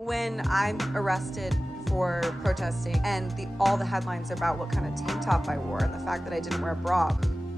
When I'm arrested for protesting and all the headlines are about what kind of tank top I wore and the fact that I didn't wear a bra,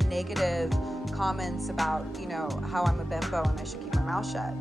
negative comments about, how I'm a bimbo and I should keep my mouth shut.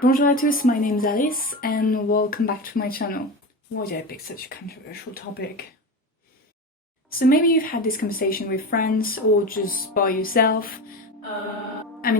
Bonjour à tous, my name is Alice and welcome back to my channel. Why did I pick such a controversial topic? So maybe you've had this conversation with friends or just by yourself.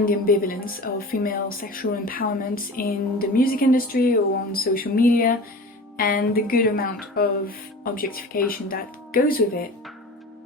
The ambivalence of female sexual empowerment in the music industry or on social media, and the good amount of objectification that goes with it.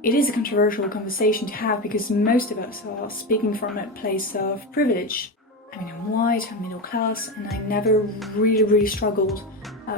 It is a controversial conversation to have because most of us are speaking from a place of privilege. I'm white, I'm middle class, and I never really struggled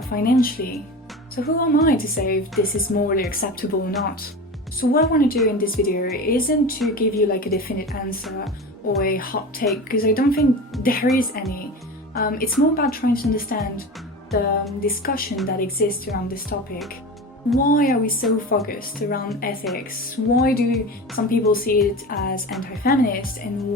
financially. So who am I to say if this is morally acceptable or not? So what I want to do in this video isn't to give you like a definite answer or a hot take, because I don't think there is any. It's more about trying to understand the discussion that exists around this topic. Why are we so focused around ethics? Why do some people see it as anti-feminist and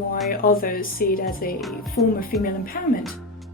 why others see it as a form of female empowerment?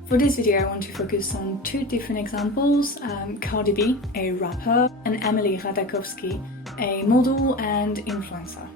For this video I want to focus on two different examples, Cardi B, a rapper, and Emily Ratajkowski, a model and influencer.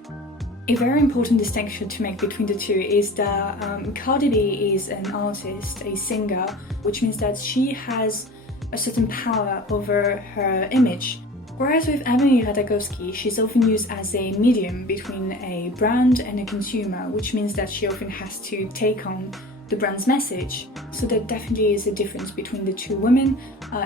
A very important distinction to make between the two is that Cardi B is an artist, a singer, which means that she has a certain power over her image. Whereas with Emily Ratajkowski, she's often used as a medium between a brand and a consumer, which means that she often has to take on the brand's message. So there definitely is a difference between the two women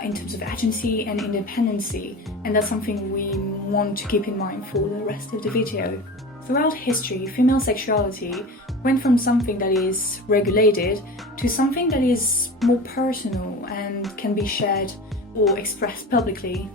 in terms of agency and independency, and that's something we want to keep in mind for the rest of the video. Throughout history, female sexuality went from something that is regulated to something that is more personal and can be shared or expressed publicly.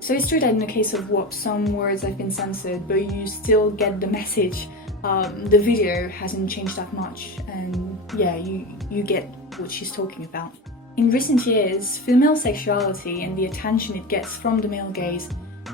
So it's true that in the case of WAP, some words have been censored, but you still get the message. The video hasn't changed that much, and yeah, you get what she's talking about. In recent years, female sexuality and the attention it gets from the male gaze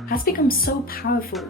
has become so powerful.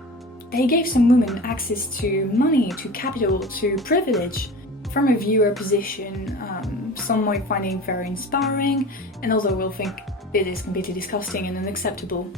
They gave some women access to money, to capital, to privilege. From a viewer position, some might find it very inspiring, and others will think it is completely disgusting and unacceptable.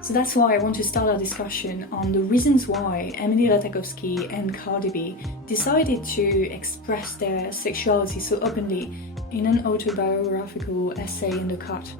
So that's why I want to start our discussion on the reasons why Emily Ratajkowski and Cardi B decided to express their sexuality so openly in an autobiographical essay in The Cut.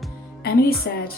Emily said,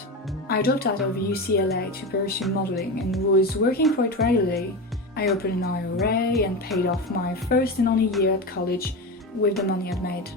"I dropped out of UCLA to pursue modeling and was working for it regularly. I opened an IRA and paid off my first and only year at college with the money I'd made.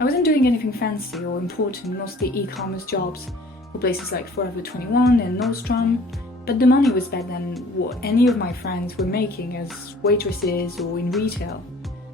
I wasn't doing anything fancy or important, mostly e-commerce jobs for places like Forever 21 and Nordstrom, but the money was better than what any of my friends were making as waitresses or in retail.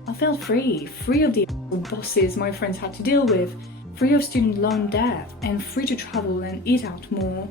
I felt free of the bosses my friends had to deal with, free of student loan debt, and free to travel and eat out more,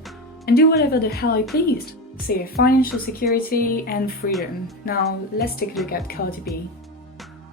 and do whatever the hell I pleased. So yeah, financial security and freedom." Now let's take a look at Cardi B.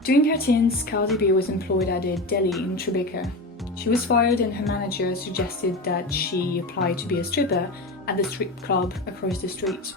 During her teens, Cardi B was employed at a deli in Tribeca. She was fired and her manager suggested that she apply to be a stripper at the strip club across the street.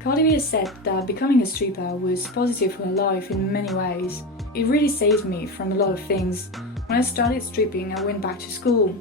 Cardi B has said that becoming a stripper was positive for her life in many ways. "It really saved me from a lot of things. When I started stripping, I went back to school."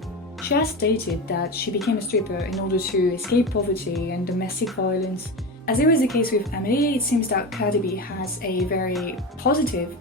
She has stated that she became a stripper in order to escape poverty and domestic violence. As it was the case with Emily, it seems that Cardi B has a very positive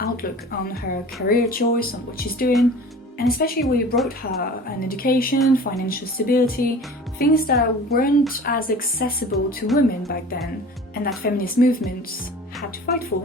outlook on her career choice, on what she's doing, and especially when it brought her an education, financial stability, things that weren't as accessible to women back then, and that feminist movements had to fight for.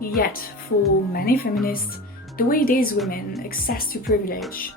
Yet, for many feminists, the way it is women access to privilege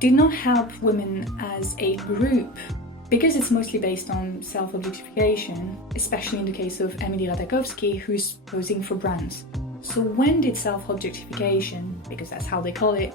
did not help women as a group, because it's mostly based on self-objectification, especially in the case of Emily Ratajkowski, who's posing for brands. So when did self-objectification, because that's how they call it,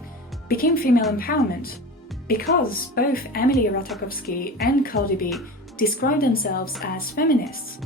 became female empowerment? Because both Emily Ratajkowski and Cardi B describe themselves as feminists.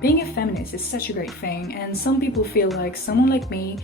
Being a feminist is such a great thing, and some people feel like someone like me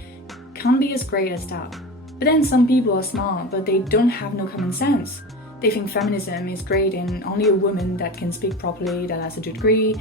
can't be as great as that. But then some people are smart, but they don't have no common sense. They think feminism is great in only a woman that can speak properly, that has a degree,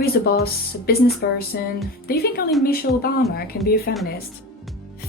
who is a boss, a business person. They think only Michelle Obama can be a feminist.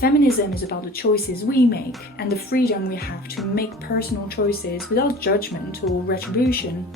Feminism is about the choices we make and the freedom we have to make personal choices without judgment or retribution.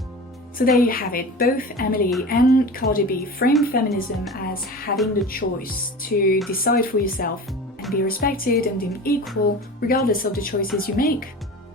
So there you have it. Both Emily and Cardi B frame feminism as having the choice to decide for yourself and be respected and deemed equal regardless of the choices you make.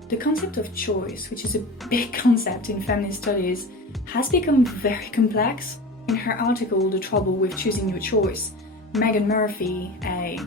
The concept of choice, which is a big concept in feminist studies, has become very complex. In her article, The Trouble with Choosing Your Choice, Megan Murphy, a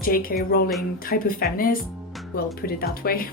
J.K. Rowling type of feminist, we'll put it that way,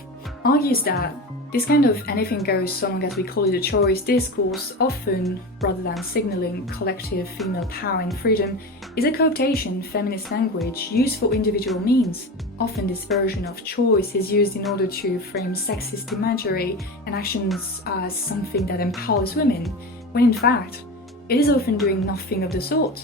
argues that this kind of anything goes so long as we call it a choice discourse, often, rather than signalling collective female power and freedom, is a cooptation feminist language used for individual means. Often this version of choice is used in order to frame sexist imagery and actions as something that empowers women, when in fact, it is often doing nothing of the sort.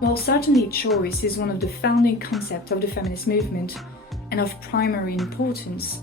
While certainly choice is one of the founding concepts of the feminist movement and of primary importance,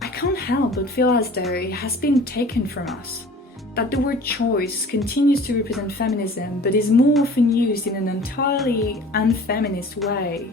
I can't help but feel as though it has been taken from us, that the word choice continues to represent feminism but is more often used in an entirely unfeminist way.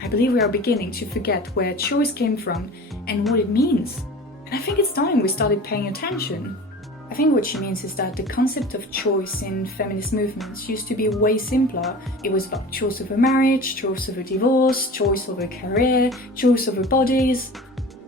I believe we are beginning to forget where choice came from and what it means, and I think it's time we started paying attention. I think what she means is that the concept of choice in feminist movements used to be way simpler. It was about choice over marriage, choice over divorce, choice over career, choice over bodies.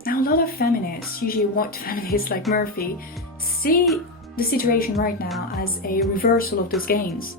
Now a lot of feminists, usually white feminists like Murphy, see the situation right now as a reversal of those gains,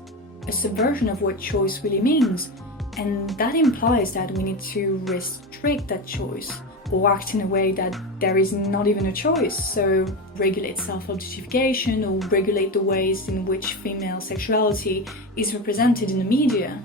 a subversion of what choice really means, and that implies that we need to restrict that choice or act in a way that there is not even a choice, so regulate self-objectification or regulate the ways in which female sexuality is represented in the media.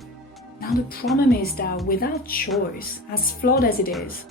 Now the problem is that without choice, as flawed as it is,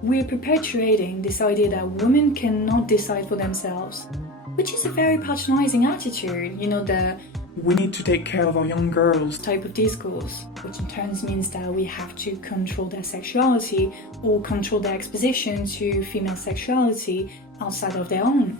we're perpetuating this idea that women cannot decide for themselves, which is a very patronizing attitude, the we need to take care of our young girls type of discourse, which in turn means that we have to control their sexuality or control their exposition to female sexuality outside of their own.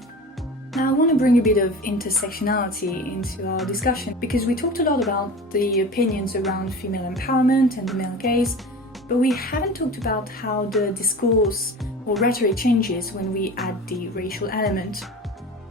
Now I want to bring a bit of intersectionality into our discussion because we talked a lot about the opinions around female empowerment and the male gaze, but we haven't talked about how the discourse or rhetoric changes when we add the racial element.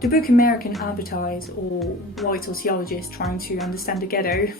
The book American Apartheid, or White Sociologists Trying to Understand the Ghetto,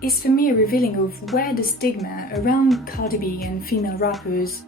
is for me a revealing of where the stigma around Cardi B and female rappers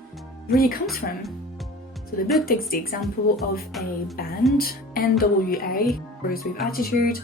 really comes from. So the book takes the example of a band, NWA, Girls with Attitude,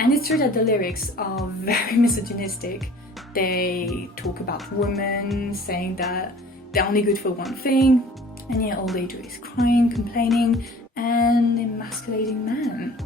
and it's true that the lyrics are very misogynistic. They talk about women, saying that they're only good for one thing, and yet all they do is crying, complaining, and emasculating men.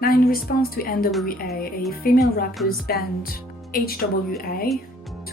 Now in response to NWA, a female rappers band, HWA,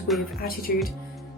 with Attitude,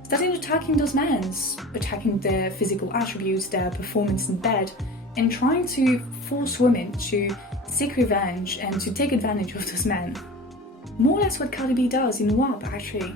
started attacking those men, attacking their physical attributes, their performance in bed, and trying to force women to seek revenge and to take advantage of those men. More or less what Cardi B does in WAP, actually.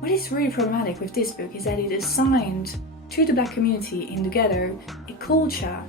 What is really problematic with this book is that it assigned to the black community in the ghetto a culture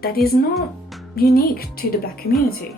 that is not unique to the black community.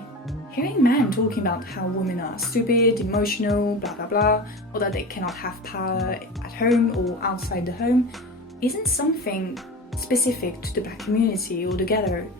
Hearing men talking about how women are stupid, emotional, blah blah blah, or that they cannot have power at home or outside the home, isn't something specific to the black community or the ghetto.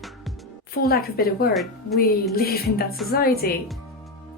For lack of a better word, we live in that society.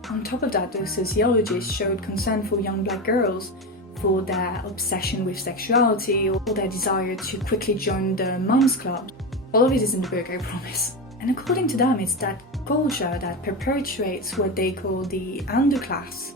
On top of that, those sociologists showed concern for young black girls, for their obsession with sexuality or their desire to quickly join the moms club. All of it is in the book, I promise. And according to them, it's that culture that perpetuates what they call the underclass.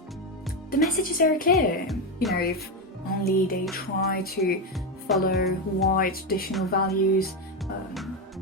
The message is very clear. If only they try to follow white traditional values,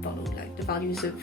follow the values of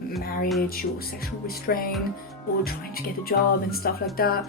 marriage or sexual restraint, or trying to get a job and stuff like that,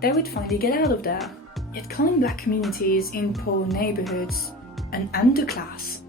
they would finally get out of there. Yet calling black communities in poor neighborhoods an underclass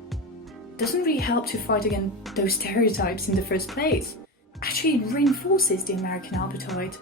doesn't really help to fight against those stereotypes in the first place. Actually, it reinforces the American apartheid.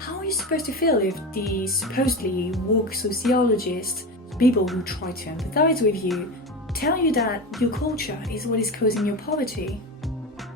How are you supposed to feel if the supposedly woke sociologists, people who try to empathize with you, tell you that your culture is what is causing your poverty?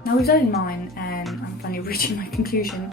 Now with that in mind, and I'm finally reaching my conclusion,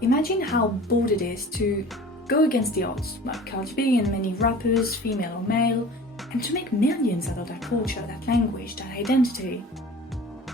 imagine how bold it is to go against the odds, like Cardi B and many rappers, female or male, and to make millions out of that culture, that language, that identity.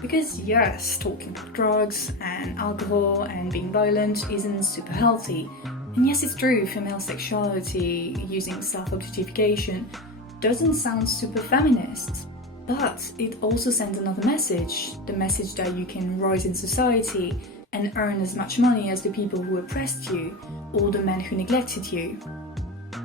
Because yes, talking about drugs and alcohol and being violent isn't super healthy. And yes, it's true, female sexuality using self-objectification doesn't sound super feminist. But it also sends another message, the message that you can rise in society and earn as much money as the people who oppressed you or the men who neglected you.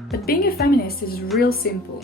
But being a feminist is real simple.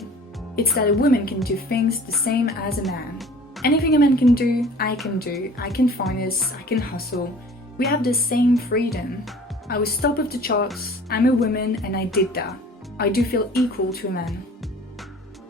It's that a woman can do things the same as a man. Anything a man can do, I can do. I can finance, I can hustle. We have the same freedom. I was top of the charts, I'm a woman, and I did that. I do feel equal to a man.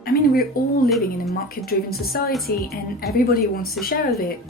I mean, we're all living in a market-driven society and everybody wants a share of it.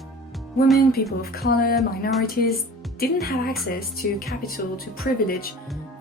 Women, people of colour, minorities didn't have access to capital, to privilege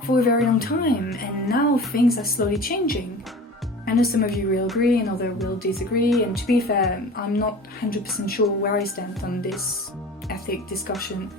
for a very long time, and now things are slowly changing. I know some of you will agree and others will disagree, and to be fair, I'm not 100% sure where I stand on this ethic discussion.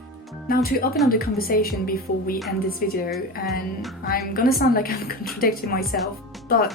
Now, to open up the conversation before we end this video, and I'm gonna sound like I'm contradicting myself, but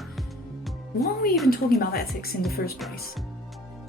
why are we even talking about ethics in the first place?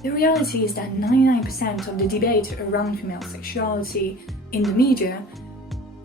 The reality is that 99% of the debate around female sexuality in the media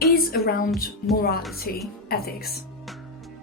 is around morality, ethics.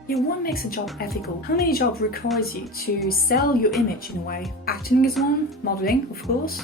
Yeah, what makes a job ethical? How many jobs requires you to sell your image in a way? Acting is one, modelling, of course.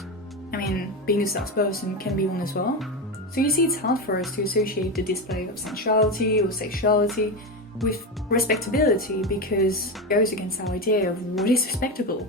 I mean, being a salesperson can be one as well. So you see, it's hard for us to associate the display of sensuality or sexuality with respectability because it goes against our idea of what is respectable.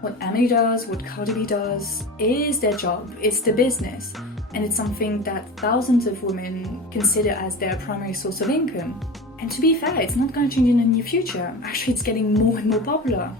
What Emily does, what Cardi B does, is their job, it's their business, and it's something that thousands of women consider as their primary source of income. And to be fair, it's not going to change in the near future. Actually, it's getting more and more popular.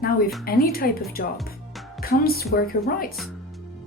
Now, with any type of job comes worker rights.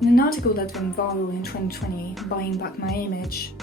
In an article that went viral in 2020, Buying Back My Image,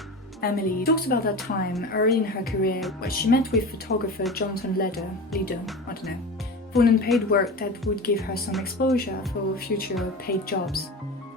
Emily talks about that time early in her career where she met with photographer Jonathan Leader, for an unpaid work that would give her some exposure for future paid jobs.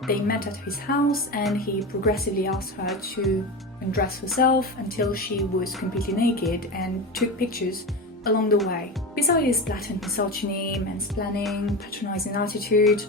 They met at his house and he progressively asked her to undress herself until she was completely naked and took pictures along the way. Besides his blatant misogyny, mansplaining, patronizing attitude,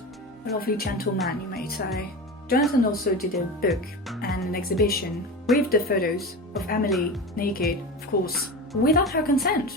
a lovely gentle man, you may say. Jonathan also did a book and an exhibition with the photos of Emily naked, of course, without her consent.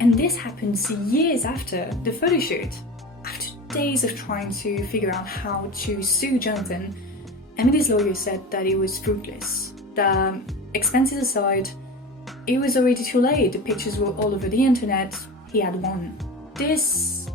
And this happens years after the photo shoot. After days of trying to figure out how to sue Jonathan, Emily's lawyer said that it was fruitless. The expenses aside, it was already too late. The pictures were all over the internet. He had won. This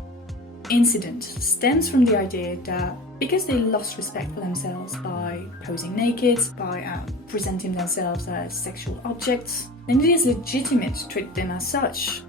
incident stems from the idea that because they lost respect for themselves by posing naked, by presenting themselves as sexual objects, then it is legitimate to treat them as such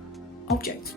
objects.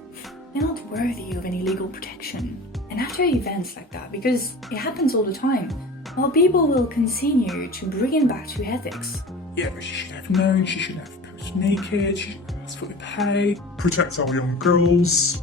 They're not worthy of any legal protection. And after events like that, because it happens all the time, while people will continue to bring it back to ethics. Yeah, but she should have known, she should have posed naked, she should have asked for the pay. Protect our young girls.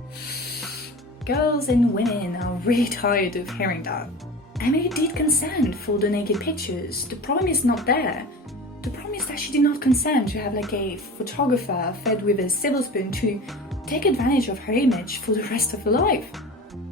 Girls and women are really tired of hearing that. Emily did consent for the naked pictures. The problem is not there. The problem is that she did not consent to have like a photographer fed with a silver spoon to take advantage of her image for the rest of her life.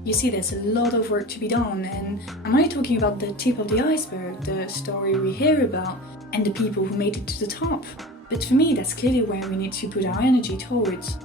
You see, there's a lot of work to be done, and I'm only talking about the tip of the iceberg, the story we hear about, and the people who made it to the top. But for me, that's clearly where we need to put our energy towards.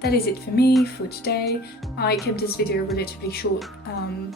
That is it for me for today. I kept this video relatively short,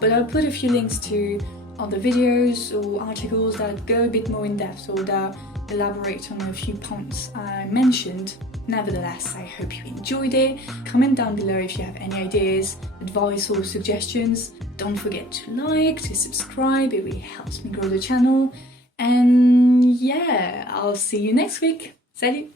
but I'll put a few links to other videos or articles that go a bit more in depth or that elaborate on a few points I mentioned. Nevertheless, I hope you enjoyed it. Comment down below if you have any ideas, advice or suggestions. Don't forget to like, to subscribe, it really helps me grow the channel. And yeah, I'll see you next week. Salut!